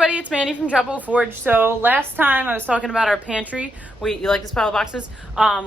everybody, it's Mandy from Tropical Forge. So last time I was talking about our pantry. You like this pile of boxes?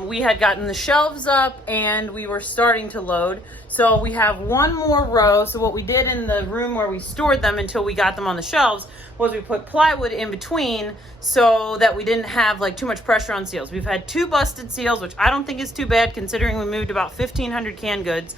We had gotten the shelves up and we were starting to load. So we have one more row. So what we did in the room where we stored them until we got them on the shelves was we put plywood in between so that we didn't have like too much pressure on seals. We've had 2 busted seals, which I don't think is too bad considering we moved about 1,500 canned goods.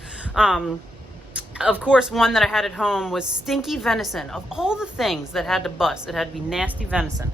Of course, one that I had at home was stinky venison. Of all the things that had to bust, it had to be nasty venison.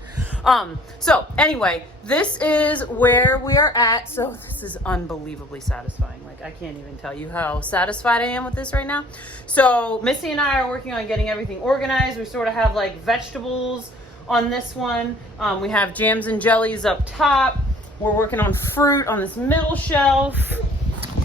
So anyway, this is where we are at. So this is unbelievably satisfying. Like, I can't even tell you how satisfied I am with this right now. So Missy and I are working on getting everything organized. We sort of have like vegetables on this one. We have jams and jellies up top. We're working on fruit on this middle shelf.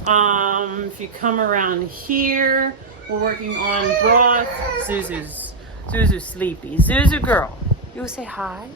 If you come around here, we're working on broth. Zuzu's sleepy. Zuzu girl, you say hi?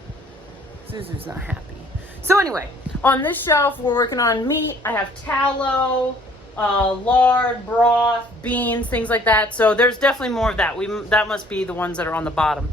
Zuzu's not happy. So anyway, on this shelf, we're working on meat. I have tallow, lard, broth, beans, things like that. So there's definitely more of that. That must be the ones that are on the bottom.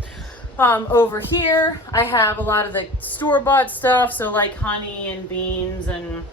Over here, I have a lot of the store-bought stuff. So like honey and beans and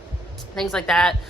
things like that.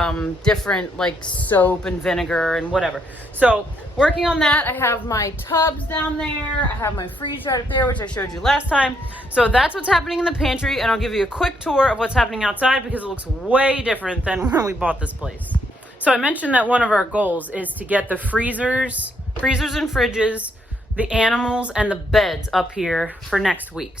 Different like soap and vinegar and whatever. So working on that, I have my tubs down there. I have my freeze right up there, which I showed you last time. So that's what's happening in the pantry, and I'll give you a quick tour of what's happening outside because it looks way different than when we bought this place. So I mentioned that one of our goals is to get the freezers and fridges, the animals, and the beds up here for next week.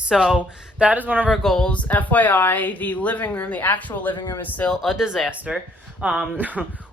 So that is one of our goals. FYI, the living room, the actual living room, is still a disaster.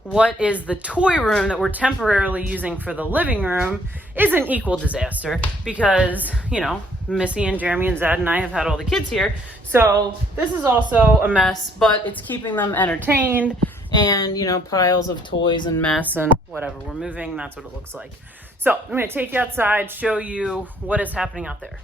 What is the toy room that we're temporarily using for the living room is an equal disaster because, you know, Missy and Jeremy and Zad and I have had all the kids here. So this is also a mess, but it's keeping them entertained and, you know, piles of toys and mess and whatever. We're moving, that's what it looks like. So I'm going to take you outside, show you what is happening out there.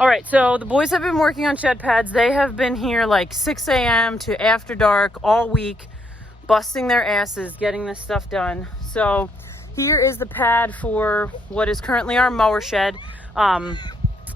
All right, so the boys have been working on shed pads. They have been here like 6 a.m. to after dark all week, busting their asses, getting this stuff done. So here is the pad for what is currently our mower shed.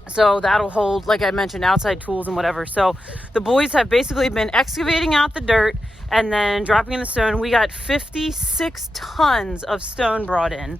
So that'll hold, like I mentioned, outside tools and whatever. So the boys have basically been excavating out the dirt and then dropping in the stone. We got 56 tons of stone brought in,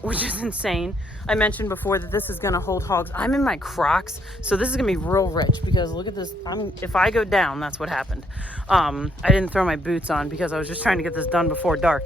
which is insane. I mentioned before that this is gonna hold hogs. I'm in my Crocs, so this is gonna be real rich because look at this. If I go down, that's what happened. I didn't throw my boots on because I was just trying to get this done before dark.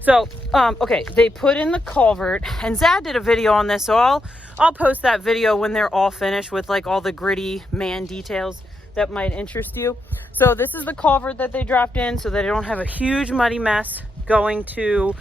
So, okay, they put in the culvert, and Zad did a video on this, so I'll post that video when they're all finished with like all the gritty man details that might interest you. So this is the culvert that they dropped in so that they don't have a huge muddy mess going to,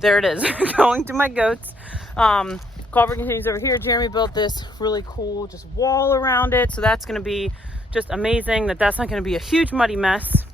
there it is, going to my goats. Culvert continues over here. Jeremy built this really cool just wall around it. So that's going to be just amazing that's not going to be a huge muddy mess.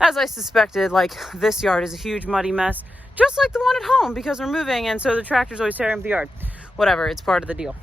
As I suspected, like this yard is a huge muddy mess, just like the one at home because we're moving. And so the tractor's always tearing up the yard. Whatever, it's part of the deal.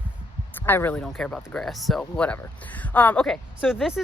I really don't care about the grass, so whatever. Okay, so this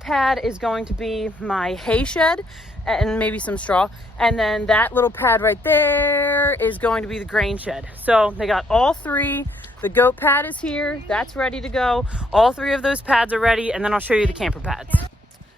pad is going to be my hay shed and maybe some straw. And then that little pad right there is going to be the grain shed. So they got all 3. The goat pad is here. That's ready to go. All 3 of those pads are ready. And then I'll show you the camper pads.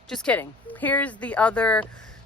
Just kidding. Here's the other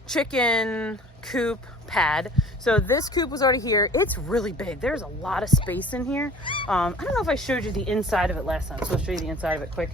chicken coop pad. So this coop was already here. It's really big. There's a lot of space in here. I don't know if I showed you the inside of it last time, so I'll show you the inside of it quick.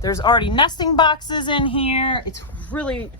There's already nesting boxes in here. It's really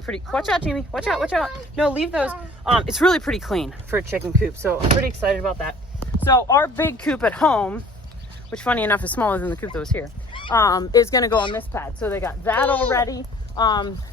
pretty. Watch out, Jamie. Watch out. No, leave those. It's really pretty clean for a chicken coop, so I'm pretty excited about that. So our big coop at home, which funny enough is smaller than the coop that was here, is going to go on this pad. So they got that already.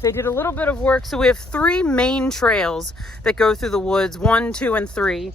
They did a little bit of work. So we have 3 main trails that go through the woods, 1, 2, and 3.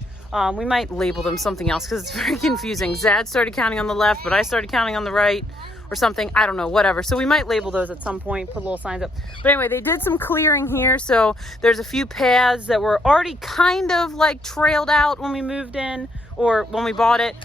We might label them something else because it's very confusing. Zad started counting on the left, but I started counting on the right or something. I don't know, whatever. So we might label those at some point, put little signs up. But anyway, they did some clearing here. So there's a few paths that were already kind of like trailed out when we moved in or when we bought it.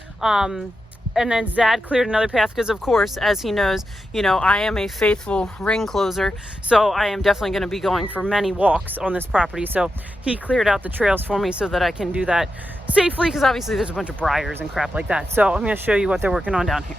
And then Zad cleared another path because, of course, as he knows, you know, I am a faithful ring closer. So I am definitely going to be going for many walks on this property. So he cleared out the trails for me so that I can do that safely, because obviously there's a bunch of briars and crap like that. So I'm going to show you what they're working on down here.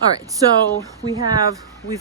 All right, so we've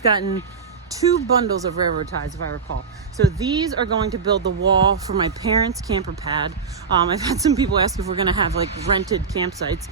gotten 2 bundles of railroad ties, if I recall. So these are going to build the wall for my parents' camper pad. I've had some people ask if we're going to have like rented campsites.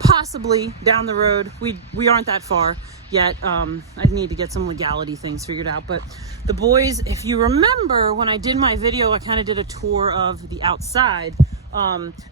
Possibly down the road. We aren't that far yet. I need to get some legality things figured out. But the boys, if you remember when I did my video, I kind of did a tour of the outside.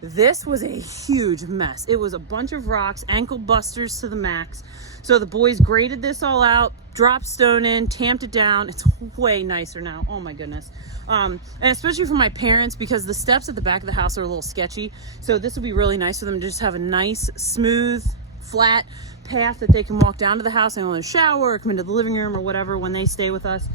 This was a huge mess. It was a bunch of rocks, ankle busters to the max. So the boys graded this all out, dropped stone in, tamped it down. It's way nicer now. Oh my goodness. And especially for my parents, because the steps at the back of the house are a little sketchy. So this would be really nice for them to just have a nice, smooth, flat path that they can walk down to the house and go in the shower or come into the living room or whatever when they stay with us.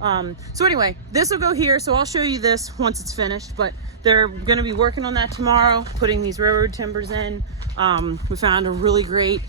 So anyway, this will go here. So I'll show you this once it's finished, but they're going to be working on that tomorrow, putting these railroad timbers in. We found a really great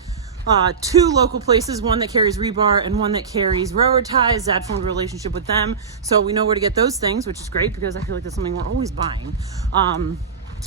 2 local places, one that carries rebar and one that carries railroad ties. Zad formed a relationship with them, so we know where to get those things, which is great because I feel like that's something we're always buying. All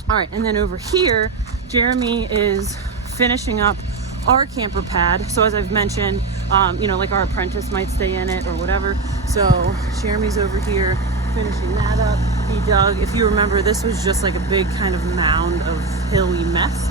right, and then over here, Jeremy is finishing up our camper pad. So as I've mentioned, you know, like our apprentice might stay in it or whatever. So Jeremy's over here finishing that up. He dug, if you remember, this was just like a big kind of mound of hilly mess.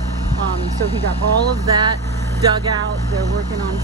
So he got all of that dug out. They're working on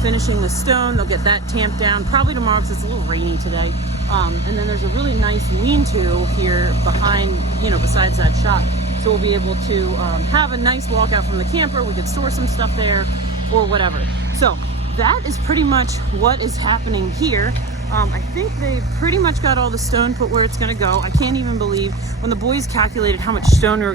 finishing the stone. They'll get that tamped down probably tomorrow because it's a little rainy today. And then there's a really nice lean-to here behind, you know, besides that shop. So we'll be able to have a nice walkout from the camper. We could store some stuff there or whatever. So that is pretty much what is happening here. I think they pretty much got all the stone put where it's going to go. I can't even believe when the boys calculated how much stone we were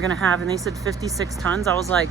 going to have and they said 56 tons. I was like,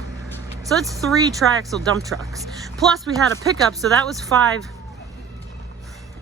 so it's 3 triaxle dump trucks. Plus we had a pickup, so that was 5A,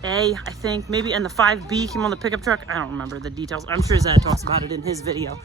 I think, maybe, and the 5B came on the pickup truck. I don't remember the details. I'm sure Zad talks about it in his video.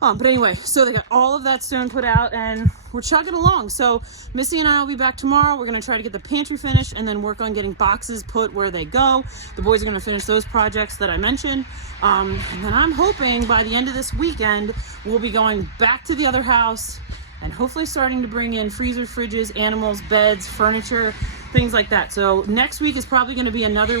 But anyway, so they got all of that stone put out and we're chugging along. So Missy and I will be back tomorrow. We're going to try to get the pantry finished and then work on getting boxes put where they go. The boys are going to finish those projects that I mentioned. And then I'm hoping by the end of this weekend, we'll be going back to the other house and hopefully starting to bring in freezer, fridges, animals, beds, furniture, things like that. So next week is probably going to be another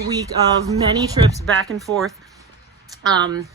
week of many trips back and forth.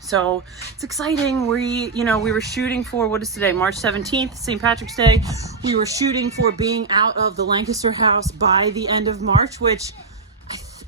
So it's exciting. We were shooting for, what is today, March 17th, St. Patrick's Day. We were shooting for being out of the Lancaster house by the end of March, which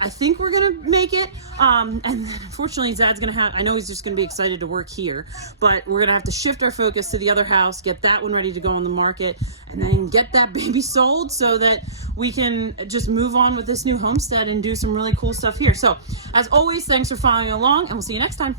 I think we're going to make it. And unfortunately, Zad's going to have, I know he's just going to be excited to work here, but we're going to have to shift our focus to the other house, get that one ready to go on the market, and then get that baby sold so that we can just move on with this new homestead and do some really cool stuff here. So as always, thanks for following along and we'll see you next time.